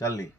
चली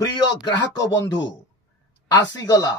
प्रिय ग्राहक बंधु आसीगला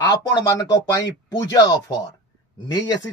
आपण मानक पई पूजा ऑफर नहीं आसी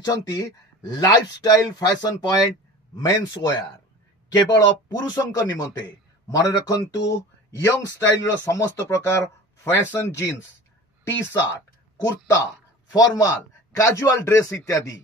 lifestyle fashion point men's wear केवल पुरुषों निमंते मन रखंतु यंग स्टाइल रो समस्त प्रकार fashion jeans T shirt kurta formal casual dress इत्यादि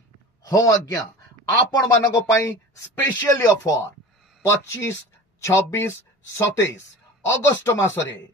हाँ आज्ञा आपण मानक पई स्पेशली ऑफर 25, 26, 27 अगस्त मासरे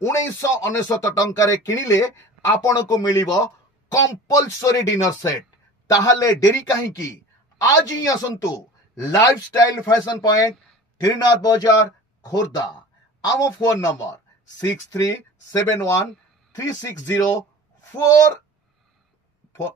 1999 टंकारे किनिले आपण को मिलिबो कंपल्सरी डिनर सेट ताहाले डेरी काहे की आज ही आसंतु लाइफस्टाइल फैशन पॉइंट त्रिनाथ बाजार खोर्धा आम फोन नंबर 63713604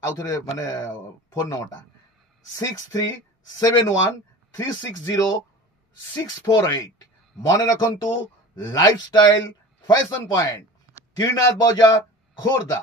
आउथरे माने फोन नंबरटा 6371360648 मन रखंतु लाइफस्टाइल फैशन पॉइंट त्रिनाथ बाजार खोर्धा।